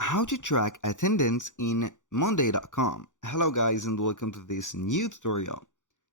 How to track attendance in monday.com. Hello guys and welcome to this new tutorial.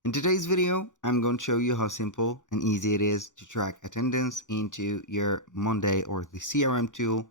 In today's video, I'm going to show you how simple and easy it is to track attendance into your Monday or the CRM tool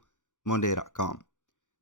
monday.com.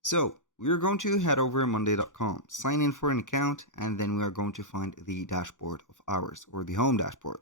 So we're going to head over to monday.com, sign in for an account, and then we are going to find the dashboard of ours or the home dashboard.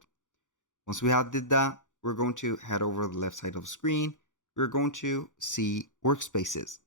Once we have did that, we're going to head over to the left side of the screen. We're going to see workspaces.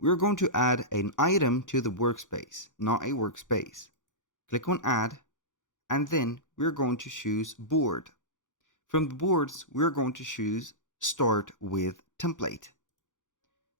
We're going to add an item to the workspace, not a workspace. Click on add, and then we're going to choose board. From the boards, we're going to choose start with template.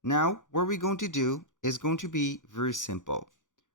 Now, what we're going to do is going to be very simple.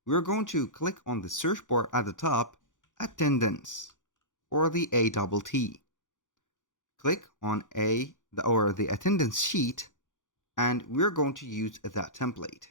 We're going to click on the search bar at the top, attendance, or the ATT. Click on the attendance sheet, and we're going to use that template.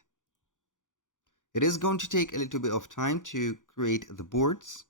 It is going to take a little bit of time to create the boards,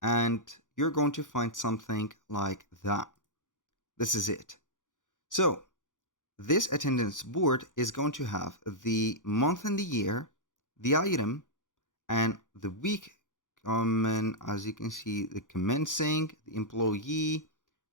and you're going to find something like that. This is it. So this attendance board is going to have the month and the year, the item, and the week common, as you can see, the commencing, the employee,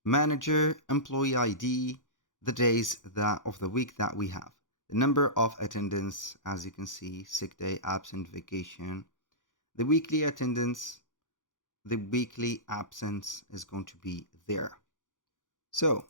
manager, employee ID, the days of the week that we have, the number of attendance, as you can see, sick day, absent, vacation, the weekly attendance, the weekly absence is going to be there. So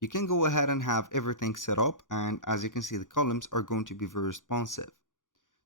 you can go ahead and have everything set up, and as you can see, the columns are going to be very responsive.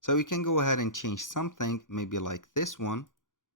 So we can go ahead and change something, maybe like this one,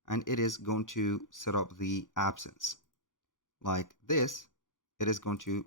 and it is going to set up the absence. Like this, it is going to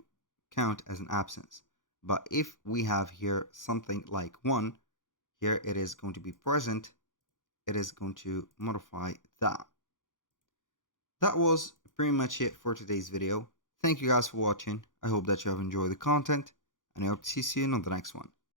count as an absence. But if we have here something like 1, here it is going to be present, it is going to modify that. That was pretty much it for today's video. Thank you guys for watching. I hope that you have enjoyed the content, and I hope to see you soon on the next one.